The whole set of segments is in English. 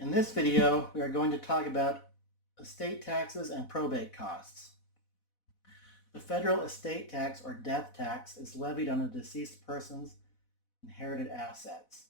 In this video, we are going to talk about estate taxes and probate costs. The federal estate tax or death tax is levied on a deceased person's inherited assets,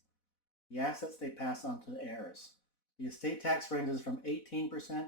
the assets they pass on to the heirs. The estate tax ranges from 18% to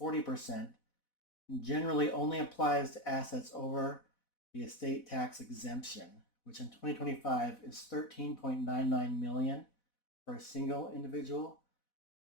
40% and generally only applies to assets over the estate tax exemption, which in 2025 is $13.99 million for a single individual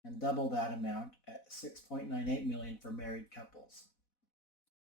and double that amount at $6.98 million for married couples.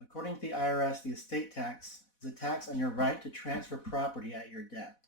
According to the IRS, the estate tax is a tax on your right to transfer property at your death.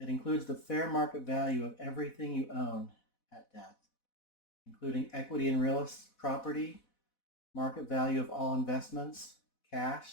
It includes the fair market value of everything you own at death, including equity in real property, market value of all investments, cash,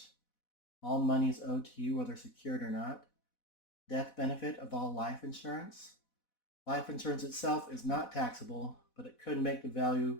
all monies owed to you whether secured or not, death benefit of all life insurance. Life insurance itself is not taxable, but it could make the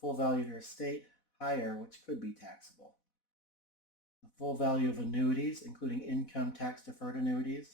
full value of your estate higher, which could be taxable. The full value of annuities, including income tax deferred annuities,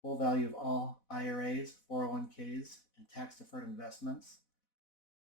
full value of all IRAs, 401ks, and tax deferred investments,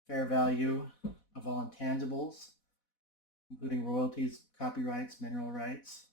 fair value of all intangibles, including royalties, copyrights, mineral rights,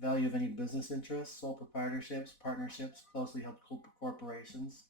value of any business interests, sole proprietorships, partnerships, closely held corporations,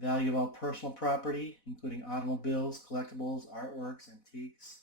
value of all personal property, including automobiles, collectibles, artworks, antiques,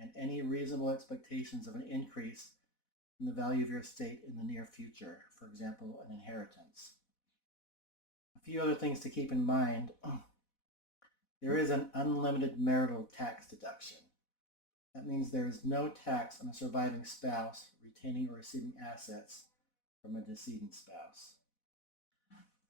and any reasonable expectations of an increase in the value of your estate in the near future, for example, an inheritance. A few other things to keep in mind. There is an unlimited marital tax deduction. That means there is no tax on a surviving spouse retaining or receiving assets from a decedent spouse.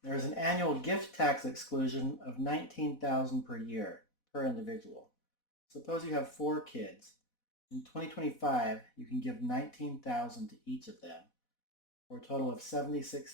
There is an annual gift tax exclusion of $19,000 per year per individual. Suppose you have 4 kids. In 2025, you can give $19,000 to each of them, for a total of $76,000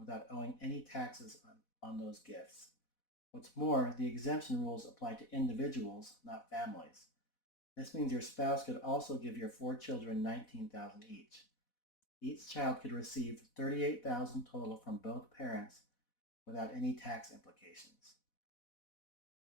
without owing any taxes on those gifts. What's more, the exemption rules apply to individuals, not families. This means your spouse could also give your 4 children $19,000 each. Each child could receive $38,000 total from both parents without any tax implications.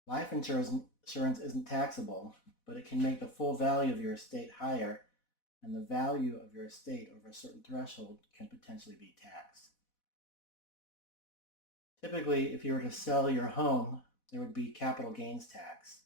Life insurance isn't taxable, but it can make the full value of your estate higher, and the value of your estate over a certain threshold can potentially be taxed. Typically, if you were to sell your home, there would be capital gains tax.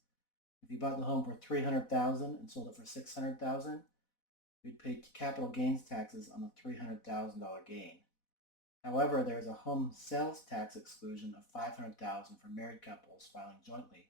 If you bought the home for $300,000 and sold it for $600,000, you'd pay capital gains taxes on the $300,000 gain. However, there is a home sales tax exclusion of $500,000 for married couples filing jointly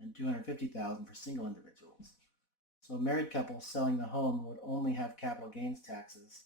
and $250,000 for single individuals. So a married couple selling the home would only have capital gains taxes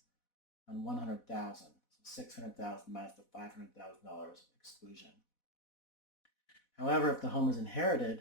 on $100,000, so $600,000 minus the $500,000 exclusion. However, if the home is inherited,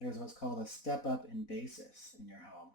there's what's called a step-up in basis in your home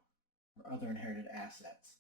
or other inherited assets.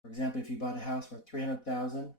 For example, if you bought a house for $300,000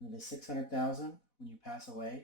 and it is $600,000 when you pass away,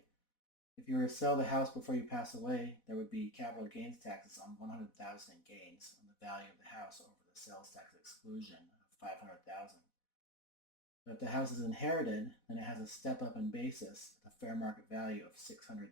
if you were to sell the house before you pass away, there would be capital gains taxes on $100,000 in gains on the value of the house over the sales tax exclusion of $500,000. But if the house is inherited, then it has a step-up in basis at a fair market value of $600,000,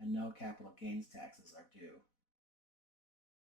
and no capital gains taxes are due.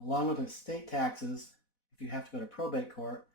Along with estate taxes, if you have to go to probate court,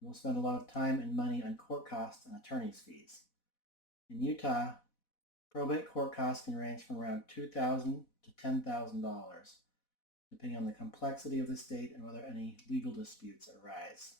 you will spend a lot of time and money on court costs and attorney's fees. In Utah, probate court costs can range from around $2,000 to $10,000, depending on the complexity of the state and whether any legal disputes arise.